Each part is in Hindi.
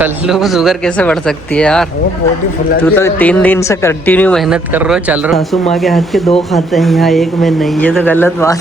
कल्लू को शुगर कैसे बढ़ सकती है यार? बॉडी फुला तू तो 3 दिन से कंटिन्यू मेहनत कर रहा हो, चल रहा। सासू माँ के हाथ के 2 खाते हैं यहाँ, 1 में नहीं, ये तो गलत बात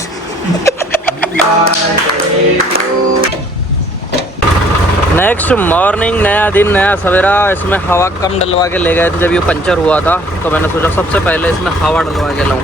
नेक्स्ट मॉर्निंग, नया दिन नया सवेरा। इसमें हवा कम डलवा के ले गए थे जब ये पंचर हुआ था, तो मैंने सोचा सबसे पहले इसमें हवा डलवा के लाऊं,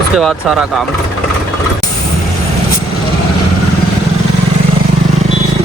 उसके बाद सारा काम।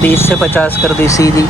20 से 50 कर दी सीधी।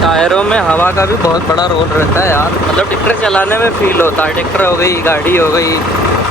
टायरों में हवा का भी बहुत बड़ा रोल रहता है यार, मतलब ट्रैक्टर चलाने में फील होता है। ट्रैक्टर हो गई, गाड़ी हो गई,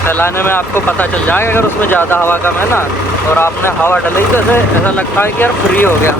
चलाने में आपको पता चल जाएगा अगर उसमें ज़्यादा हवा कम है ना, और आपने हवा डली तो ऐसा लगता है कि यार फ्री हो गया,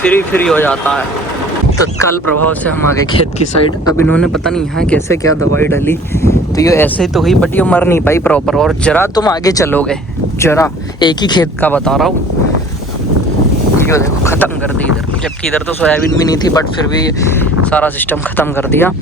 फ्री हो जाता है। तत्काल प्रभाव से हम आ गए खेत की साइड। अब इन्होंने पता नहीं यहाँ कैसे क्या दवाई डाली, तो ये ऐसे तो हुई बट ये मर नहीं पाई प्रॉपर। और जरा तुम आगे चलोगे, जरा एक ही खेत का बता रहा हूँ, ये देखो ख़त्म कर दी इधर, जबकि इधर तो सोयाबीन भी नहीं थी बट फिर भी सारा सिस्टम ख़त्म कर दिया।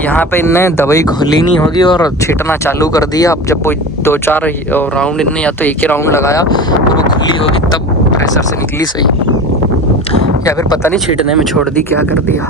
यहाँ पे इनने दवाई घोली नहीं होगी और छींटना चालू कर दिया। अब जब कोई 2-4 राउंड इनने, या तो एक ही राउंड लगाया और वो खुली होगी तब प्रेशर से निकली सही, या फिर पता नहीं छींटने में छोड़ दी, क्या कर दिया।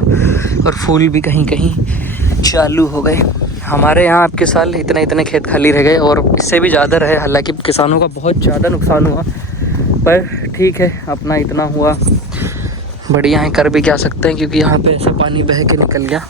और फूल भी कहीं कहीं चालू हो गए। हमारे यहाँ आपके साल इतने खेत खाली रह गए और इससे भी ज़्यादा रहे, हालांकि किसानों का बहुत ज़्यादा नुकसान हुआ, पर ठीक है अपना इतना हुआ, बढ़िया है, कर भी क्या सकते हैं, क्योंकि यहाँ पे ऐसा पानी बह के निकल गया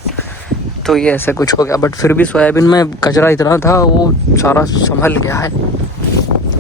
तो ये ऐसा कुछ हो गया। बट फिर भी सोयाबीन में कचरा इतना था वो सारा संभल गया है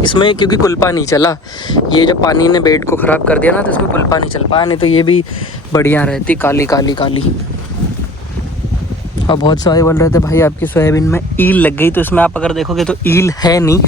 इसमें, क्योंकि कुल्पा नहीं चला। ये जब पानी ने बेड को ख़राब कर दिया ना तो इसमें कुल्पा नहीं चल पाया, नहीं तो ये भी बढ़िया रहती, काली काली काली। और बहुत सारे बोल रहे थे भाई आपकी सोयाबीन में ईल लग गई, तो इसमें आप अगर देखोगे तो ईल है नहीं।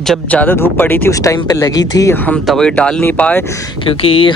जब ज़्यादा धूप पड़ी थी उस टाइम पे लगी थी, हम दवाई डाल नहीं पाए क्योंकि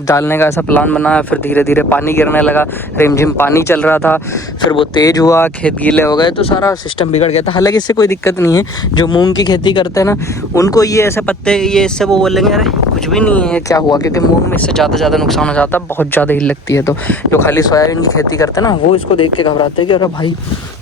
डालने का ऐसा प्लान बनाया, फिर धीरे धीरे पानी गिरने लगा, रिमझिम पानी चल रहा था, फिर वो तेज़ हुआ, खेत गीले हो गए, तो सारा सिस्टम बिगड़ गया था। हालांकि इससे कोई दिक्कत नहीं है, जो मूंग की खेती करते हैं ना उनको ये ऐसे पत्ते, ये इससे वो बोलेंगे अरे कुछ भी नहीं है क्या हुआ, क्योंकि मूंग में इससे ज़्यादा नुकसान हो जाता है, बहुत ज़्यादा हील लगती है। तो जो खाली सोयाबीन की खेती करते हैं ना वो इसको देख के घबराते हैं कि अरे भाई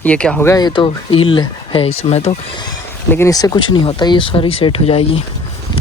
ये क्या हो गया, ये तो हील है इसमें तो, लेकिन इससे कुछ नहीं होता, ये सारी सेट हो जाएगी।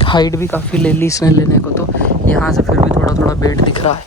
हाइट भी काफ़ी ले ली इसने लेने को, तो यहाँ से फिर भी थोड़ा बेड दिख रहा है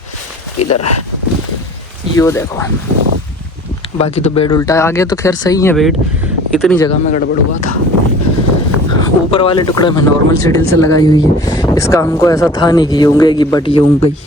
इधर, यो देखो, बाकी तो बेड उल्टा है। आगे तो खैर सही है बेड, इतनी जगह में गड़बड़ हुआ था। ऊपर वाले टुकड़े में नॉर्मल सीडल से लगाई हुई है, इसका हमको ऐसा था नहीं कि ये ऊँगेगी, बट ये ऊँग गई,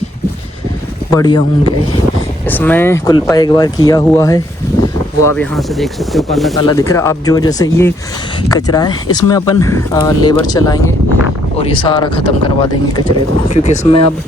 बढ़िया ऊँग गई। इसमें कुल्पा एक बार किया हुआ है, वो आप यहाँ से देख सकते हो, काला काला दिख रहा है। अब जो जैसे ये कचरा है इसमें अपन लेबर चलाएंगे और ये सारा ख़त्म करवा देंगे कचरे को, क्योंकि इसमें अब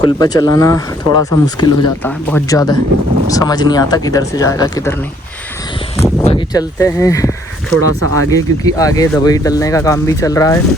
कुल्पा चलाना थोड़ा सा मुश्किल हो जाता है, बहुत ज़्यादा समझ नहीं आता किधर से जाएगा किधर नहीं। बाकी चलते हैं थोड़ा सा आगे, क्योंकि आगे दवाई डलने का काम भी चल रहा है,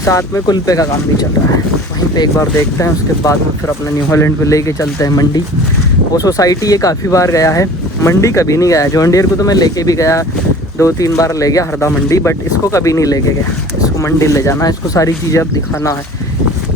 साथ में कुल्पे का काम भी चल रहा है। वहीं पे एक बार देखते हैं, उसके बाद में फिर अपने न्यू हॉलैंड को लेके चलते हैं मंडी। वो सोसाइटी ये काफ़ी बार गया है, मंडी कभी नहीं गया। जॉन डियर को तो मैं लेके भी गया, 2-3 बार ले गया हरदा मंडी, बट इसको कभी नहीं लेके गया। इसको मंडी ले जाना है, इसको सारी चीज़ें अब दिखाना है,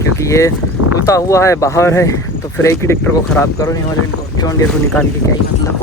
क्योंकि ये उता हुआ है, बाहर है, तो फिर एक ही ट्रैक्टर को ख़राब करो न्यू हॉलैंड को, जॉन डियर को निकाल के क्या ही मतलब।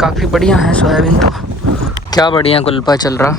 काफ़ी बढ़िया है सोयाबीन तो, क्या बढ़िया कुल्पा चल रहा,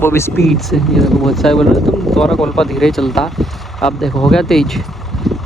वो भी स्पीड से। ये देखो बहुत सारे बोल रहे तुम तुम्हारा कुल्पा धीरे ही चलता है, अब देखो हो गया तेज।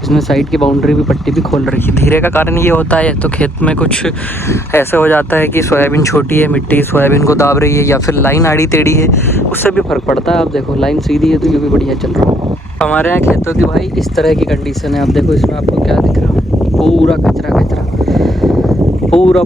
इसमें साइड की बाउंड्री भी पट्टी भी खोल रखी है। धीरे का कारण ये होता है तो खेत में कुछ ऐसा हो जाता है कि सोयाबीन छोटी है, मिट्टी सोयाबीन को दाब रही है, या फिर लाइन आड़ी टेढ़ी है, उससे भी फ़र्क पड़ता है। अब देखो लाइन सीधी है तो ये भी बढ़िया चल रहा है। हमारे यहाँ खेतों की भाई इस तरह की कंडीशन है। अब देखो इसमें आपको क्या दिख रहा है, पूरा कचरा,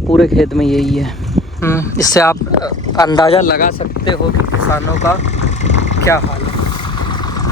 पूरे खेत में यही है। इससे आप अंदाज़ा लगा सकते हो कि किसानों का क्या हाल है।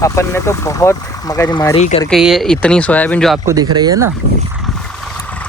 अपन ने तो बहुत मगजमारी करके ये इतनी सोयाबीन जो आपको दिख रही है ना,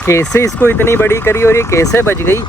कैसे इसको इतनी बड़ी करी और ये कैसे बच गई,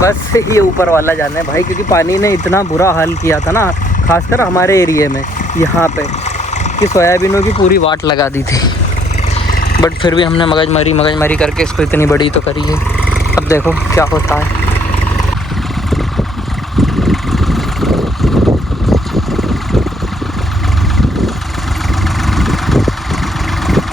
बस ये ऊपर वाला जाने भाई। क्योंकि पानी ने इतना बुरा हाल किया था ना, खासकर हमारे एरिए में यहाँ पे, कि सोयाबीनों की पूरी वाट लगा दी थी। बट फिर भी हमने मगजमारी करके इसको इतनी बड़ी तो करी है। अब देखो क्या होता है।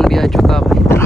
भी आ चुका भाई,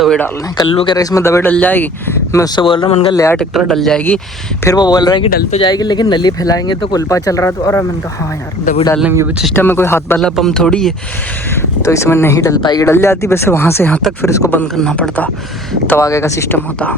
दवाई डालने। कल्लू कह रहा है इसमें दवाई डल जाएगी, मैं उससे बोल रहा हूँ, मैंने कहा ले आ ट्रैक्टर डल जाएगी। फिर वो बोल रहा है कि डल तो जाएगी लेकिन नली फैलाएंगे तो कुल्पा चल रहा है तो, और मैंने कहा हाँ यार दवाई डालने में ये भी सिस्टम है, कोई हाथ वाला पंप थोड़ी है, तो इसमें नहीं डल पाएगी। डल जाती वैसे वहाँ से यहाँ तक, फिर इसको बंद करना पड़ता तब आगे का सिस्टम होता।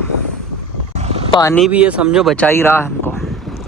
पानी भी ये समझो बचा ही रहा है हमको,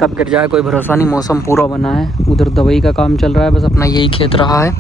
कब गिर जाए कोई भरोसा नहीं। मौसम पूरा बना है, उधर दवाई का काम चल रहा है, बस अपना यही खेत रहा है।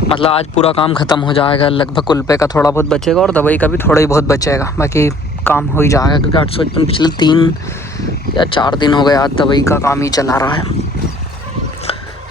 मतलब आज पूरा काम ख़त्म हो जाएगा लगभग, कुल्पे का थोड़ा बहुत बचेगा और दवाई का भी थोड़ा ही बहुत बचेगा, बाकी काम हो ही जाएगा। क्योंकि 855 पिछले 3 या 4 दिन हो गए आज दवाई का काम ही चला रहा है।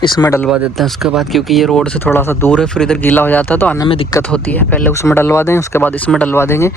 इसमें डलवा देते हैं उसके बाद, क्योंकि ये रोड से थोड़ा सा दूर है, फिर इधर गीला हो जाता है तो आने में दिक्कत होती है। पहले उसमें डलवा दें, उसके बाद इसमें डलवा देंगे।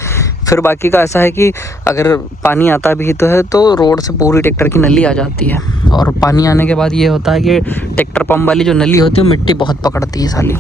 फिर बाकी का ऐसा है कि अगर पानी आता भी तो है तो रोड से पूरी ट्रैक्टर की नली आ जाती है, और पानी आने के बाद ये होता है कि ट्रैक्टर पंप वाली जो नली होती है वो मिट्टी बहुत पकड़ती है साली।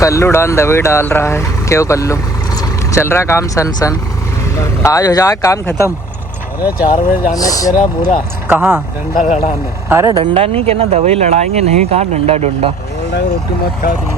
कल्लू डान दवाई डाल रहा है, क्यों कल्लू चल रहा काम सन सन, आज हो जाए काम खत्म। अरे 4 बजे जाना कह रहा पूरा, कहाँ डंडा लड़ाने। अरे डंडा नहीं कहना, दवाई लड़ाएंगे, नहीं कहाँ डंडा डंडा बोल रहा है रोटी मत खा तुम,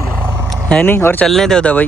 है नहीं, और चलने दो दवाई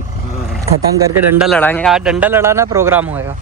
ख़त्म करके डंडा लड़ाएंगे। आज डंडा लड़ाना प्रोग्राम होएगा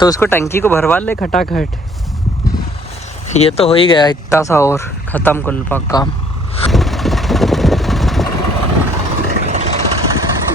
तो उसको टंकी को भरवा ले खटाखट। ये तो हो ही गया इतना सा और ख़त्म कुल्पा काम।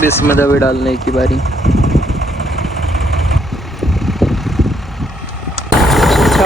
इसमें दवाई डालने की बारी।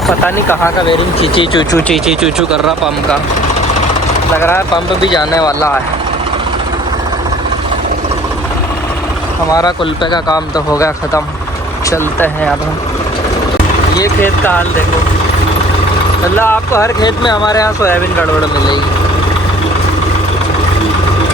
पता नहीं कहाँ का बेरिंग चीची चूचू कर रहा पंप का, लग रहा है पंप भी जाने वाला है। हमारा कुल्पे का काम तो हो गया ख़त्म, चलते हैं अब हम। ये खेत का हाल देखो, मतलब आपको हर खेत में हमारे यहाँ सोयाबीन गड़बड़ मिलेगी।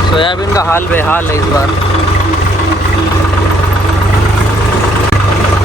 सोयाबीन का हाल बेहाल है इस बार।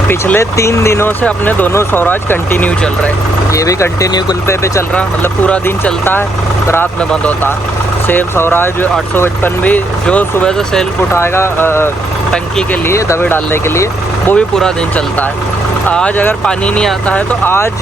पिछले 3 दिनों से अपने दोनों स्वराज कंटिन्यू चल रहे हैं। ये भी कंटिन्यू कुल्पे पे चल रहा, मतलब पूरा दिन चलता है, रात में बंद होता है। सेम स्वराज 855 भी जो सुबह से सेल्फ उठाएगा टंकी के लिए दवाई डालने के लिए, वो भी पूरा दिन चलता है। आज अगर पानी नहीं आता है तो आज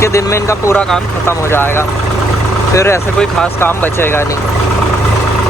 के दिन में इनका पूरा काम ख़त्म हो जाएगा, फिर ऐसे कोई ख़ास काम बचेगा नहीं।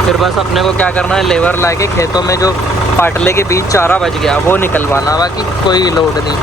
फिर बस अपने को क्या करना है, लेबर ला के खेतों में जो पाटले के बीच चारा बच गया वो निकलवाना, बाकी कोई लोड नहीं।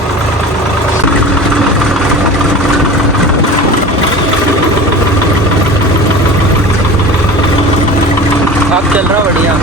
अब चल रहा बढ़िया,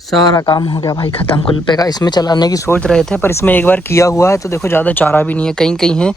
सारा काम हो गया भाई ख़त्म कुल्पे का। इसमें चलाने की सोच रहे थे पर इसमें एक बार किया हुआ है तो देखो ज़्यादा चारा भी नहीं है, कहीं कहीं है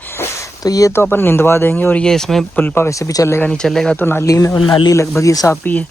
तो ये तो अपन निंदवा देंगे। और ये इसमें कुल्पा वैसे भी चलेगा नहीं चलेगा तो नाली में, और नाली लगभग ये साफ ही है।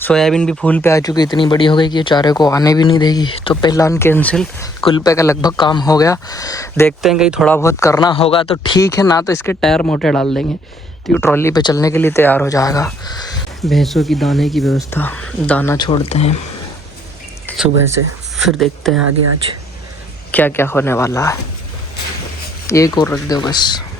सोयाबीन भी फूल पे आ चुकी, इतनी बड़ी हो गई कि ये चारे को आने भी नहीं देगी, तो प्लान कैंसिल। कुल्पे का लगभग काम हो गया, देखते हैं कहीं थोड़ा बहुत करना होगा तो ठीक है, ना तो इसके टायर मोटे डाल देंगे तो ये ट्रॉली पे चलने के लिए तैयार हो जाएगा। भैंसों की दाने की व्यवस्था, दाना छोड़ते हैं सुबह से, फिर देखते हैं आगे आज क्या क्या होने वाला है। एक और रख दो बस।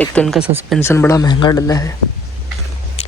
एक तो इनका सस्पेंशन बड़ा महंगा डला है,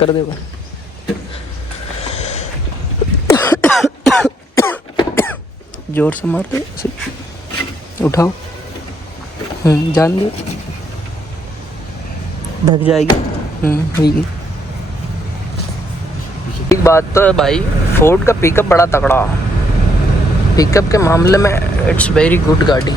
कर दे बस। जोर से मार दे, उठाओ, जान दे, ढक जाएगी। होगी। एक बात तो है भाई, फोर्ड का पिकअप बड़ा तगड़ा, पिकअप के मामले में इट्स वेरी गुड गाड़ी।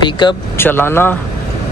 पिकअप, चलाना,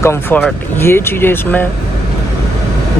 कंफर्ट, ये चीज़ें इसमें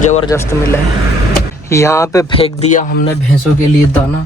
ज़बरदस्त मिले हैं। यहाँ पे फेंक दिया हमने भैंसों के लिए दाना।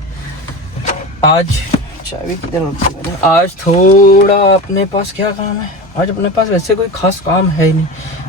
आज चाबी किधर होती है, आज थोड़ा अपने पास क्या काम है, आज अपने पास वैसे कोई खास काम है ही नहीं।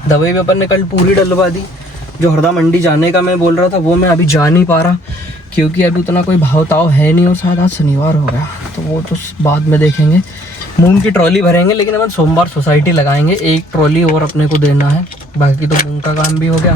दवाई भी अपन ने कल पूरी डलवा दी। जो हरदा मंडी जाने का मैं बोल रहा था वो मैं अभी जा नहीं पा रहा क्योंकि अभी उतना कोई भाव ताव है नहीं, और शायद आज शनिवार हो गया तो वो तो बाद में देखेंगे। मूंग की ट्रॉली भरेंगे, लेकिन अपन सोमवार सोसाइटी लगाएंगे, एक ट्रॉली और अपने को देना है, बाकी तो मूंग का काम भी हो गया।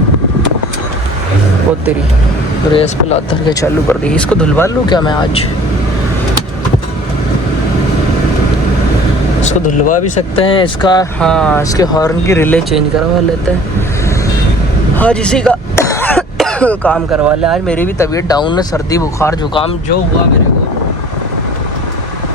वो तेरी रेस पे लात धर के चालू कर दी। इसको धुलवा लूँ क्या मैं आज, इसको धुलवा भी सकते हैं इसका, हाँ इसके हॉर्न की रिले चेंज करवा लेते हैं आज, इसी का काम करवा ले। आज मेरी भी तबीयत डाउन है, सर्दी बुखार जुकाम जो हुआ मेरे को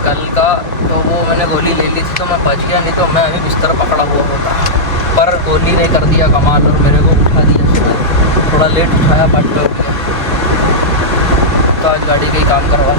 कल का, तो वो मैंने गोली ले ली थी तो मैं बच गया, नहीं तो मैं अभी बिस्तर पकड़ा हुआ होता। पर गोली ने कर दिया कमाल और मेरे को उठा दिया, थोड़ा लेट उठाया बट हो गया, तो आज गाड़ी का ही काम करवा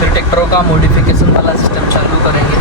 फिर ट्रैक्टरों का मॉडिफिकेशन वाला सिस्टम चालू करेंगे।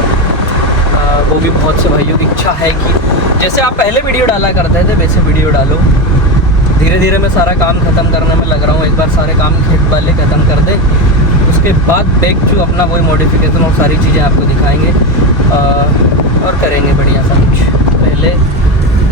वो भी बहुत से भाइयों की इच्छा है कि जैसे आप पहले वीडियो डाला करते थे वैसे वीडियो डालो। धीरे धीरे मैं सारा काम ख़त्म करने में लग रहा हूँ। एक बार सारे काम खेत वाले ख़त्म कर दे, उसके बाद बैक टू अपना वही मॉडिफिकेशन और सारी चीज़ें आपको दिखाएंगे और करेंगे बढ़िया सा कुछ। पहले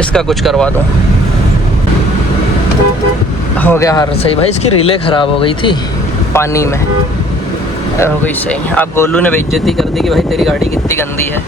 इसका कुछ करवा दो। हो गया हार सही भाई। इसकी रीलें ख़राब हो गई थी पानी में, हो गई सही। अब गोलू ने बेइज्जती कर दी कि भाई तेरी गाड़ी कितनी गंदी है,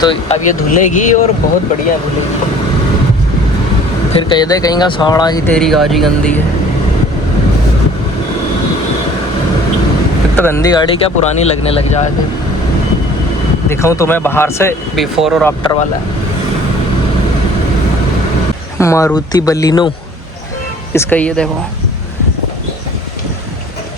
तो अब ये धुलेगी और बहुत बढ़िया धुलेगी। फिर कह दे कहेंगे साड़ा कि तेरी गाड़ी गंदी है। फिर तो गंदी गाड़ी क्या पुरानी लगने लग जाए। फिर दिखाऊं तुम्हें बाहर से बिफोर और आफ्टर वाला। मारुति बलिनो, इसका ये देखो,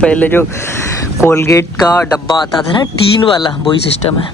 पहले जो कोलगेट का डब्बा आता था ना टीन वाला, वही सिस्टम है।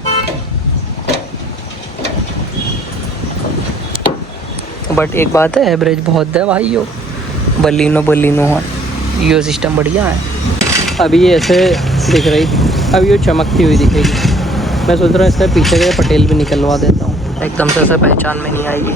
बट एक बात है, एवरेज बहुत है भाई। यो बलिनो है, यो सिस्टम बढ़िया है। अभी ये ऐसे दिख रही, अब ये चमकती हुई दिखेगी। मैं सोच रहा हूँ इसका पीछे का पटेल भी निकलवा देता हूँ, एकदम से ऐसे पहचान में नहीं आएगी।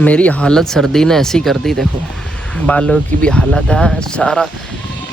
मेरी हालत सर्दी ने ऐसी कर दी, देखो बालों की भी हालत है, सारा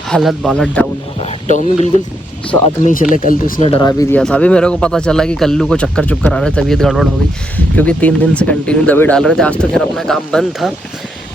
हालत बालत डाउन होगा। टॉमी बिल्कुल साथ में ही चले, कल तो उसने डरा भी दिया था। अभी मेरे को पता चला कि कल्लू को चक्कर चुक्कर आ रहे, तबीयत गड़बड़ हो गई, क्योंकि 3 दिन से कंटिन्यू दवाई डाल रहे थे। आज तो खैर अपना काम बंद था,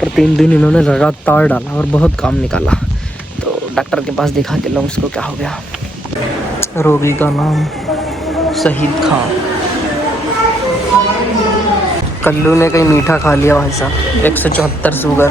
पर 3 दिन इन्होंने लगातार डाला और बहुत काम निकाला। तो डॉक्टर के पास दिखा के लो उसको क्या हो गया। रोगी का नाम शहीद खान। कल्लू ने कहीं मीठा खा लिया भाई साहब। 174 शुगर,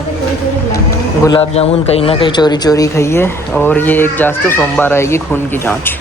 गुलाब जामुन कहीं ना कहीं चोरी चोरी खाइए। और ये एक जांच तो सोमवार आएगी, खून की जांच।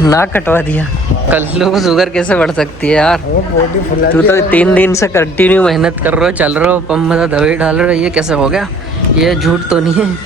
नाक कटवा दिया। कल्लू को शुगर कैसे बढ़ सकती है यार? तू तो 3 दिन से कंटिन्यू मेहनत कर रहे हो, चल रहे हो, पंप में दवाई डाल रहे हो, ये कैसे हो गया? ये झूठ तो नहीं है?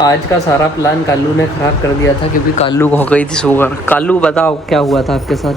आज का सारा प्लान कालू ने ख़राब कर दिया था, क्योंकि कालू को हो गई थी शुगर। कालू बताओ क्या हुआ था आपके साथ?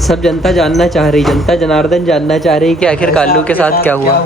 सब जनता जानना चाह रही, जनता जनार्दन जानना चाह रही कि आखिर कालू के साथ क्या हुआ।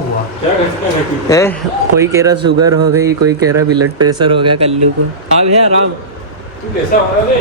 कोई कह रहा शुगर हो गई, कोई कह रहा ब्लड प्रेशर हो गया कल्लू को। अब है आराम,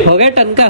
हो गया टनका,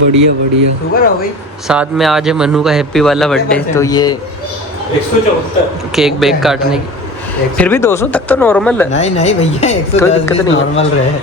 बढ़िया बढ़िया शुगर हो गई। साथ में आज है मनु का हैप्पी वाला बर्थडे, तो ये 174 केक बेक काटने की। फिर भी 200 तक तो नॉर्मल है। नहीं भैया, 110 नॉर्मल रहे।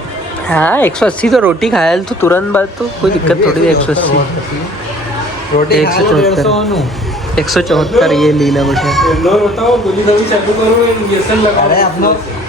हाँ 180 तो रोटी खाया तो तुरंत बाद, तो कोई दिक्कत थोड़ी है। 180 रोटी 174 ये लीला बैठे।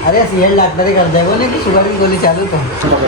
अरे सीएल डॉक्टर ही कर देगा नहीं कि शुगर की गोली चालू तो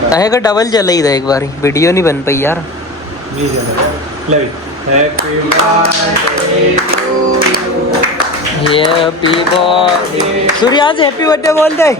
कहे का डबल चला ही था एक बार, वीडियो नहीं बन पाई यार। हैप्पी बर्थडे सूर्या से हैप्पी बर्थडे बोल दे।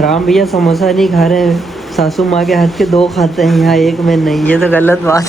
राम भैया समोसा नहीं खा रहे हैं, सासू माँ के हाथ के 2 खाते हैं, यहाँ 1 में नहीं। ये तो गलत बात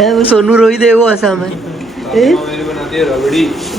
है। वो सोनू रोई दे वो ऐसा में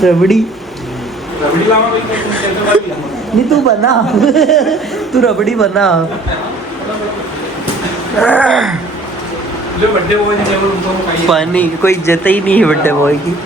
रबड़ी नहीं, तू बना तू रबड़ी बना। पानी कोई इज्जत ही नहीं है बर्थडे बॉय की।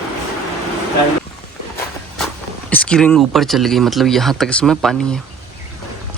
इसकी रिंग ऊपर चल गई, मतलब यहाँ तक इसमें पानी है।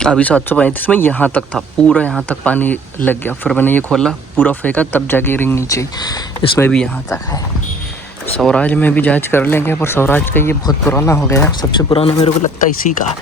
अभी 735 में यहाँ तक था, पूरा यहाँ तक पानी लग गया। फिर मैंने ये खोला, पूरा फेंका, तब जाके रिंग नीचे। इसमें भी यहाँ तक है। स्वराज में भी जांच कर लेंगे, पर स्वराज का ये बहुत पुराना हो गया। सबसे पुराना मेरे को लगता है इसी का,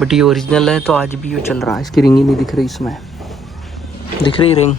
बट ये ओरिजिनल है, तो आज भी ये चल रहा है। इसकी रिंग ही नहीं दिख रही, इसमें दिख रही रिंग?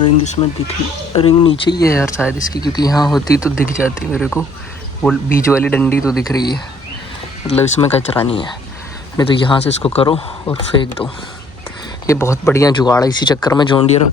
रिंग इसमें दिख रही, रिंग नीचे ही है यार शायद इसकी, क्योंकि यहाँ होती तो दिख जाती मेरे को। वो बीच वाली डंडी तो दिख रही है, मतलब इसमें कचरा नहीं है। नहीं तो यहाँ से इसको करो और फेंक दो। ये बहुत बढ़िया जुगाड़ है। इसी चक्कर में जॉन डियर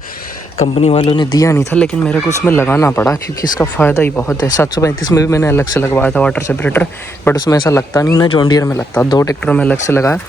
कंपनी वालों ने दिया नहीं था, लेकिन मेरे को उसमें लगाना पड़ा, क्योंकि इसका फ़ायदा ही बहुत है। 735 में भी मैंने अलग से लगवाया था वाटर सेपरेटर, बट उसमें ऐसा लगता नहीं ना, जॉन डियर में लगता। 2 ट्रैक्टर में अलग से लगाया,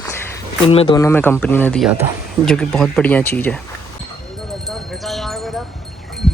इनमें दोनों में कंपनी ने दिया था, जो कि बहुत बढ़िया चीज़ है।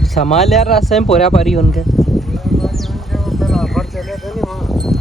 संभाल यार, रास्ते में पोरा पारी उनके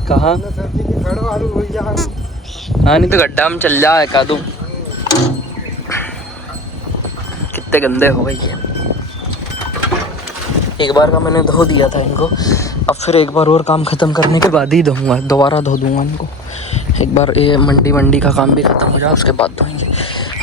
कहाँ? हाँ नहीं तो गड्ढा में चल जाए का दूँ। कितने गंदे हो गए ये। एक बार का मैंने धो दिया था इनको, अब फिर एक बार और काम ख़त्म करने के बाद ही धोऊँगा, दोबारा धो दूँगा इनको। एक बार ये मंडी का काम भी ख़त्म हो जाए उसके बाद धोएंगे।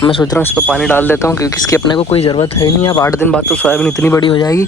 मैं सोच रहा हूँ इस पर पानी डाल देता हूँ क्योंकि इसकी अपने को कोई ज़रूरत है नहीं। अब 8 दिन बाद तो सोयाबीन इतनी बड़ी हो जाएगी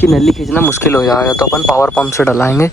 कि नली खींचना मुश्किल हो जाएगा, तो अपन पावर पंप से डलाएँगे।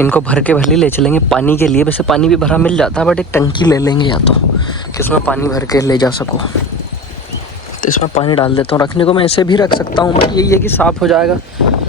इनको भर के भले ले चलेंगे पानी के लिए, वैसे पानी भी भरा मिल जाता है बट एक टंकी ले लेंगे या तो कि उसमें पानी भर के ले जा सको। तो इसमें पानी डाल देता हूँ, रखने को मैं ऐसे भी रख सकता हूँ बट यही है कि साफ़ हो जाएगा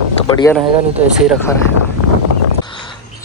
तो बढ़िया रहेगा, नहीं तो ऐसे ही रखा रहेगा।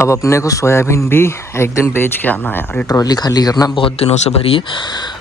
अब अपने को सोयाबीन भी एक दिन बेच के आना है यार, ये ट्रॉली खाली करना, बहुत दिनों से भरी है।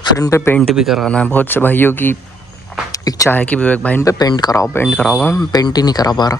फिर इन पे पेंट भी कराना है। बहुत से भाइयों की इच्छा है कि विवेक भाई इन पे पेंट कराओ। मैं पेंट ही नहीं करा पा रहा।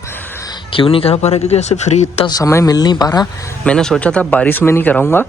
क्यों नहीं करा पा रहा? क्योंकि ऐसे फ्री इतना समय मिल नहीं पा रहा। मैंने सोचा था बारिश में नहीं कराऊंगा,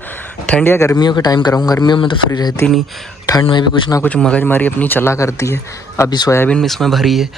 ठंड या गर्मियों के टाइम कराऊंगा। गर्मियों में तो फ्री रहती नहीं, ठंड में भी कुछ ना कुछ मगजमारी अपनी चला करती है। अभी सोयाबीन भी इसमें भरी है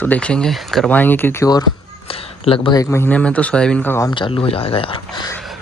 तो देखेंगे, करवाएंगे, क्योंकि और लगभग 1 महीने में तो सोयाबीन का काम चालू हो जाएगा यार।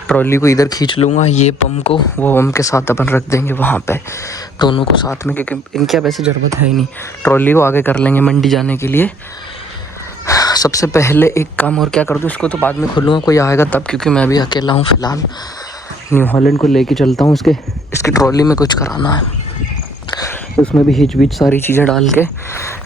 ट्रॉली को इधर खींच लूँगा, ये पंप को वो पंप के साथ अपन रख देंगे वहाँ पे, दोनों को साथ में, क्योंकि इनकी अब ऐसे ज़रूरत है ही नहीं। ट्रॉली को आगे कर लेंगे मंडी जाने के लिए। सबसे पहले एक काम और क्या कर दूँ, इसको तो बाद में खोलूँगा, कोई आएगा तब, क्योंकि मैं अभी अकेला हूँ फ़िलहाल। न्यू हॉलैंड को लेके चलता हूँ, इसकी ट्रॉली में कुछ कराना है। उसमें भी हिच बीच सारी चीज़ें डाल के,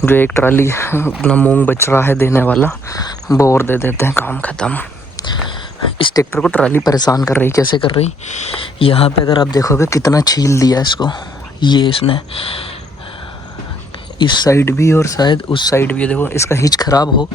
जो एक ट्राली अपना मूंग बच रहा है देने वाला वो और दे देते हैं, काम ख़त्म। इस ट्रैक्टर को ट्राली परेशान कर रही, कैसे कर रही, यहाँ पे अगर आप देखोगे कितना छील दिया इसको, ये इसने इस साइड भी और शायद उस साइड भी। देखो इसका हिच ख़राब हो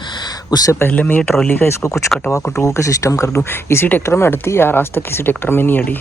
उससे पहले मैं ये ट्रॉली का इसको कुछ कटवा कटवा के सिस्टम कर दूँ। इसी ट्रैक्टर में अड़ती है यार, आज तक किसी ट्रैक्टर में नहीं अड़ी।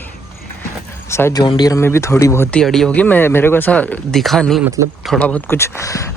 शायद जॉन डियर में भी थोड़ी बहुत ही अड़ी होगी, मेरे को ऐसा दिखा नहीं, मतलब थोड़ा बहुत कुछ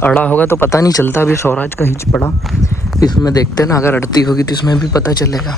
अड़ा होगा तो पता नहीं चलता। अभी स्वराज का हिच पड़ा, इसमें देखते हैं ना, अगर अड़ती होगी तो इसमें भी पता चलेगा।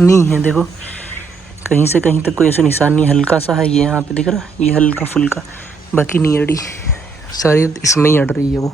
नहीं है, देखो कहीं से कहीं तक कोई ऐसा निशान नहीं, हल्का सा है ये यहाँ पे दिख रहा, ये हल्का फुल्का, बाकी नहीं अड़ी, सारी इसमें ही अड़ रही है वो।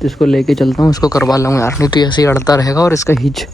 तो इसको लेके चलता हूँ, इसको करवा लाऊँ यार, नहीं तो ऐसे ही अड़ता रहेगा और इसका हिच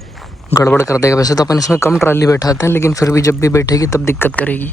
गड़बड़ कर देगा। वैसे तो अपन इसमें कम ट्राली बैठाते हैं, लेकिन फिर भी जब भी बैठेगी तब दिक्कत करेगी।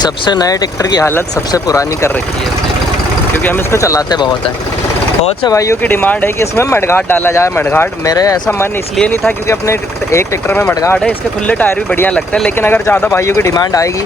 सबसे नए ट्रैक्टर की हालत सबसे पुरानी कर रखी है इसने, क्योंकि हम इसको चलाते बहुत है। बहुत से भाइयों की डिमांड है कि इसमें मडगार्ड डाला जाए। मडगार्ड मेरे ऐसा मन इसलिए नहीं था क्योंकि अपने एक ट्रैक्टर में मडगार्ड है, इसके खुले टायर भी बढ़िया लगते हैं, लेकिन अगर ज़्यादा भाइयों की डिमांड आएगी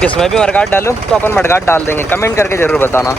कि इसमें भी मडगार्ड डालो तो अपन मडगार्ड डाल देंगे। कमेंट करके ज़रूर बताना।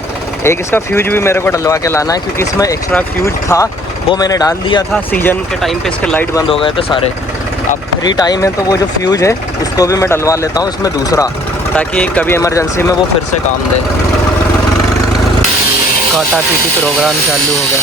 एक इसका फ्यूज भी मेरे को डलवा के लाना है, क्योंकि इसमें एक्स्ट्रा फ्यूज था वो मैंने डाल दिया था। सीजन के टाइम पे इसके लाइट बंद हो गए थे सारे। अब फ्री टाइम है तो वो जो फ्यूज है उसको भी मैं डलवा लेता हूँ इसमें दूसरा, ताकि कभी इमरजेंसी में वो फिर से काम दे। काटा पीटी प्रोग्राम चालू हो गया।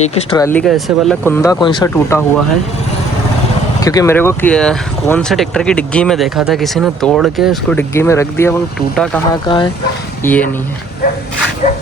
एक इस ट्राली का ऐसे वाला कुंदा कौन सा टूटा हुआ है, क्योंकि मेरे को कौन से ट्रैक्टर की डिग्गी में देखा था किसी ने तोड़ के इसको डिग्गी में रख दिया, वो टूटा कहाँ का है ये नहीं है।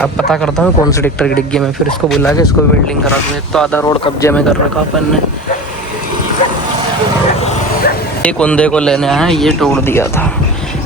अब पता करता हूँ कौन से ट्रैक्टर की डिग्गी में, फिर इसको बुला के इसको वेल्डिंग करा दूँ। एक तो आधा रोड कब्जे में कर रखा अपन ने। ये कुंदे को लेने आया, ये तोड़ दिया था।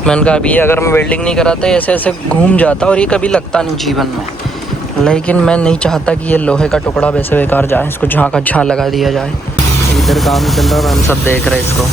मैंने कहा अभी अगर मैं वेल्डिंग नहीं कराता ऐसे ऐसे घूम जाता और ये कभी लगता नहीं जीवन में, लेकिन मैं नहीं चाहता कि ये लोहे का टुकड़ा वैसे बेकार जाए, इसको जहाँ का जहाँ लगा दिया जाए। इधर काम चल रहा और हम सब देख रहे हैं इसको,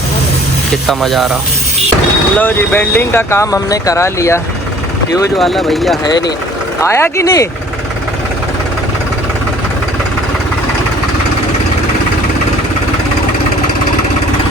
कितना मज़ा आ रहा। लो जी, वेल्डिंग का काम हमने करा लिया। फ्यूज वाला भैया है नहीं, आया कि नहीं?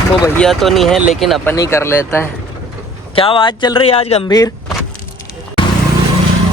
वो भैया तो नहीं है, लेकिन अपन ही कर लेते हैं। क्या आवाज़ चल रही है आज गंभीर?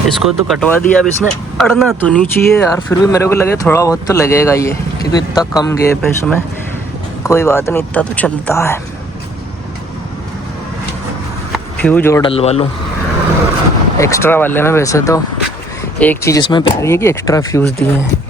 इसको तो कटवा दिया। अब इसमें अड़ना तो नहीं चाहिए यार, फिर भी मेरे को लगे थोड़ा बहुत तो लगेगा ये, क्योंकि इतना कम गैप है इसमें। कोई बात नहीं, इतना तो चलता है। फ्यूज और डलवा लूँ एक्स्ट्रा वाले में। वैसे तो एक चीज़ इसमें प्यारी है कि एक्स्ट्रा फ्यूज दिए हैं।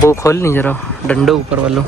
वो खोल नहीं जरा, डंडो ऊपर वालों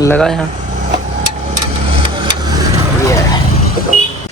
लगा यहाँ।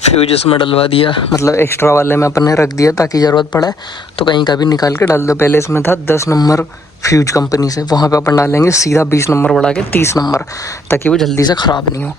फ्यूज इसमें डलवा दिया, मतलब एक्स्ट्रा वाले में अपन ने रख दिया ताकि ज़रूरत पड़े तो कहीं का भी निकाल के डाल दो। पहले इसमें था 10 नंबर फ्यूज कंपनी से, वहाँ पे अपन डालेंगे सीधा 20 नंबर बढ़ा के 30 नंबर, ताकि वो जल्दी से ख़राब नहीं हो।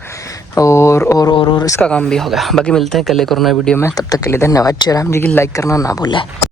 और इसका काम भी हो गया। बाकी मिलते हैं कल एक और नए वीडियो में, तब तक के लिए धन्यवाद। जय राम जी की लाइक करना ना भूलें।